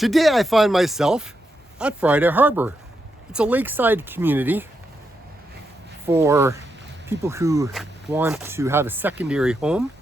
Today I find myself at Friday Harbour. It's a lakeside community for people who want to have a secondary home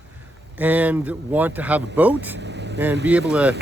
and want to have a boat and be able to,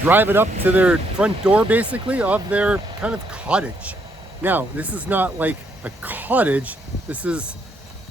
drive it up to their front door basically of their kind of cottage. Now, this is not like a cottage. This is,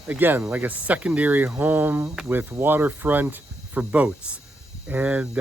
again, like a secondary home with waterfront for boats. And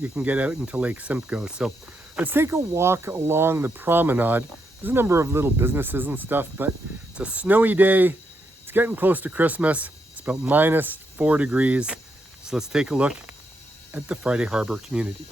you can get out into Lake Simcoe. So let's take a walk along the promenade. There's a number of little businesses and stuff, but it's a snowy day. It's getting close to Christmas. It's about -4 degrees. So let's take a look at the Friday Harbour community.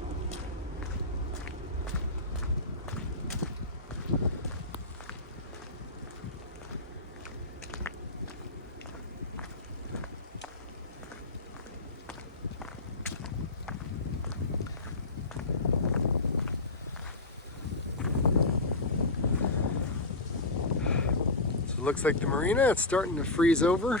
Looks like the marina, it's starting to freeze over.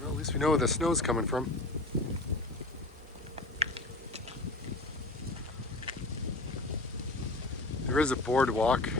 Well, at least we know where the snow's coming from. There is a boardwalk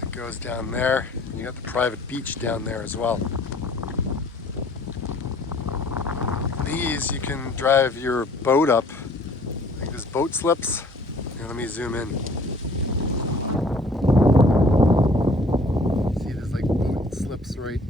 that goes down there. And you got the private beach down there as well. These, you can drive your boat up. Like there's boat slips. Here, let me zoom in. Right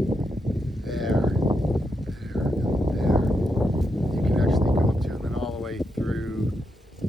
there, there, and there. You can actually go up to, and then all the way through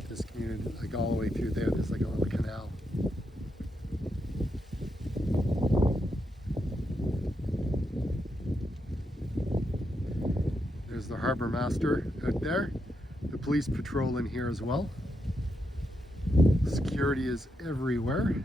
this community, like all the way through there. There's like a little canal. There's the harbor master out there. The police patrol in here as well. Security is everywhere.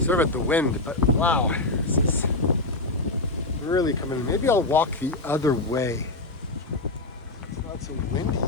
Sorry about the wind, but wow, this is really coming in. Maybe I'll walk the other way. It's not so windy.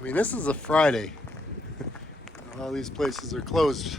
I mean, this is a Friday. All these places are closed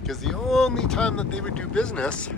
because the only time that they would do business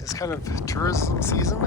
is kind of tourism season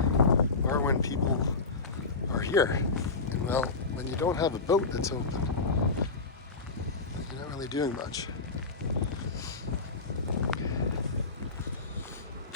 or when people are here. And well, when you don't have a boat that's open, you're not really doing much.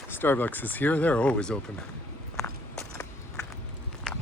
Starbucks is here, they're always open.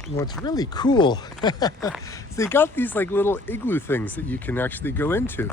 What's really cool is they got these like little igloo things that you can actually go into.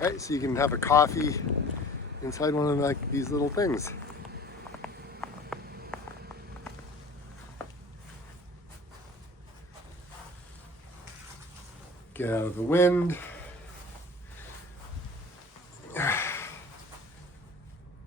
Right, so you can have a coffee inside one of like these little things. Get out of the wind.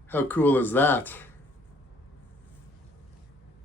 How cool is that?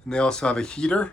And they also have a heater.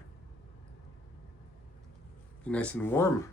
Be nice and warm.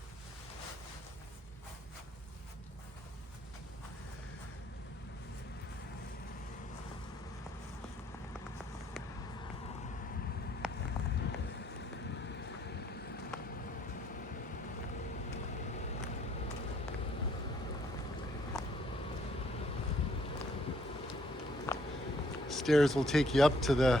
Stairs will take you up to the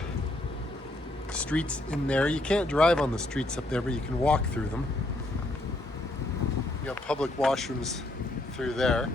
streets in there. You can't drive on the streets up there, but you can walk through them. You have public washrooms through there.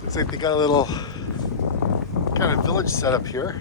Looks like they got a little kind of village set up here.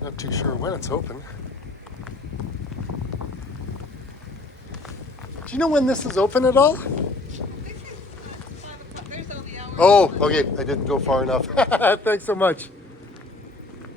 Not too sure when it's open. Do you know when this is open at all? Oh, okay, I didn't go far enough. Thanks so much.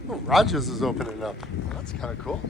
Oh, Rogers is opening up. That's kind of cool.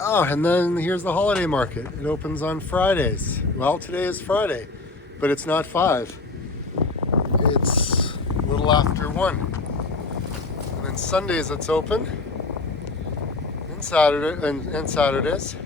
Oh, and then here's the holiday market. It opens on Fridays. Well, today is Friday, but it's not 5. It's a little after 1. And Sundays it's open. And Saturdays.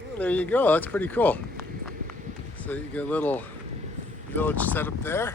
Oh, there you go. That's pretty cool. So you got a little village set up there.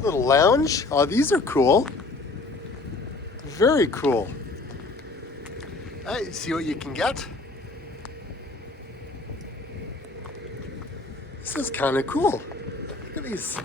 Little lounge. Oh, these are cool. Very cool. Hey, see what you can get? This is kind of cool. Look at these.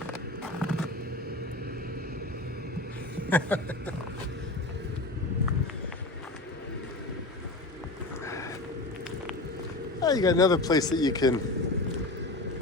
Oh, you got another place that you can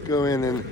go in, and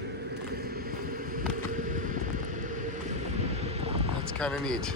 that's kind of neat.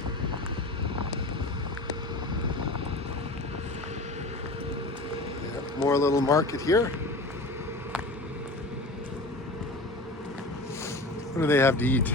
Yeah, more little market here. What do they have to eat?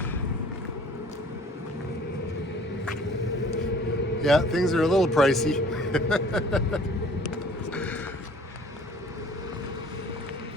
Yeah, things are a little pricey.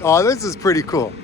Oh, this is pretty cool.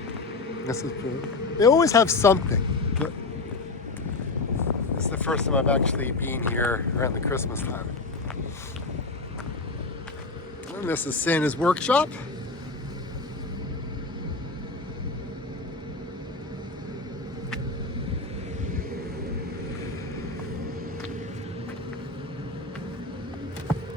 This is pretty. They always have something. But this is the first time I've actually been here around the Christmas time. And this is Santa's workshop.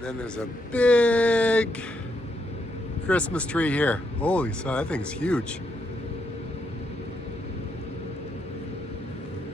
Then there's a big Christmas tree here. Holy, so that thing's huge.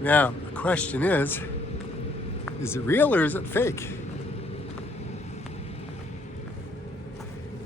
Now, the question is it real or is it fake?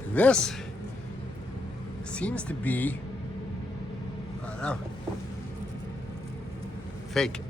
And this seems to be, I don't know, fake.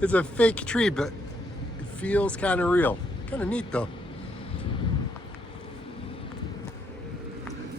It's a fake tree, but it feels kind of real. Kind of neat though.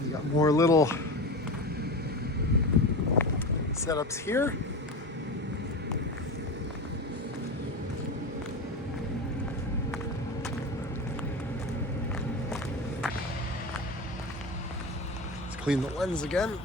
You got more little setups here. Let's clean the lens again.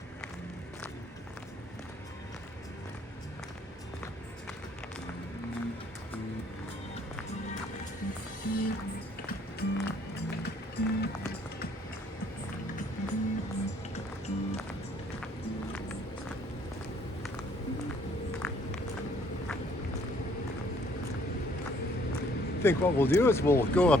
I think what we'll do is we'll go up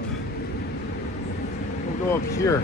here.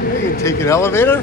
You can take an elevator.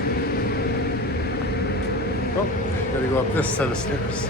Oh, gotta go up this set of stairs.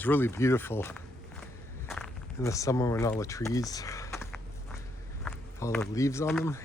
It's really beautiful in the summer when all the trees, all the leaves on them.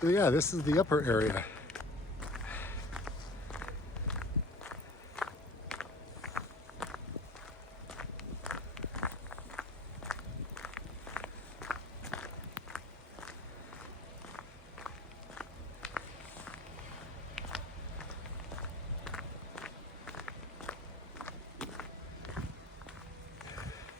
So yeah, this is the upper area.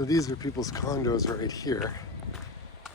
So these are people's condos right here.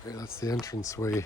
Right, that's the entranceway.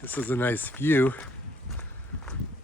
This is a nice view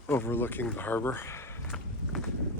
overlooking the harbor.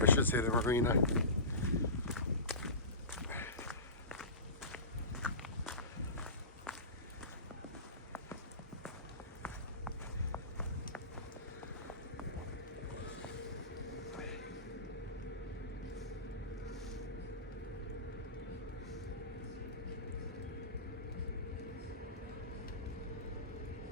I should say the marina.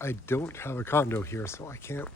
I don't have a condo here, so I can't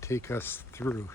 take us through.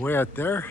Way out there,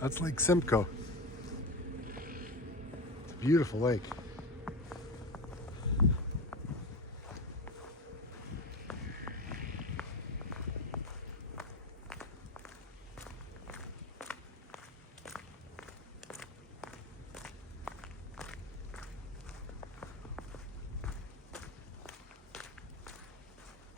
that's Lake Simcoe. It's a beautiful lake.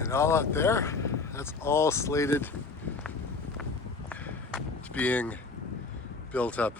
And all out there, that's all slated to being built up.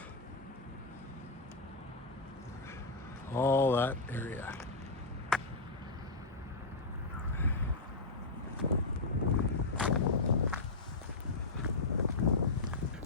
All that area.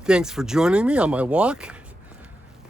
Thanks for joining me on my walk.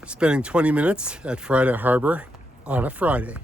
Spending 20 minutes at Friday Harbour on a Friday.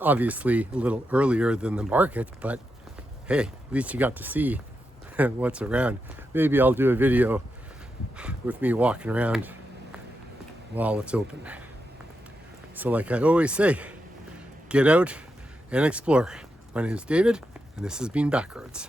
Obviously a little earlier than the market, but hey, at least you got to see what's around. Maybe I'll do a video with me walking around while it's open. So like I always say, get out and explore. My name is David, and this has been Backroads.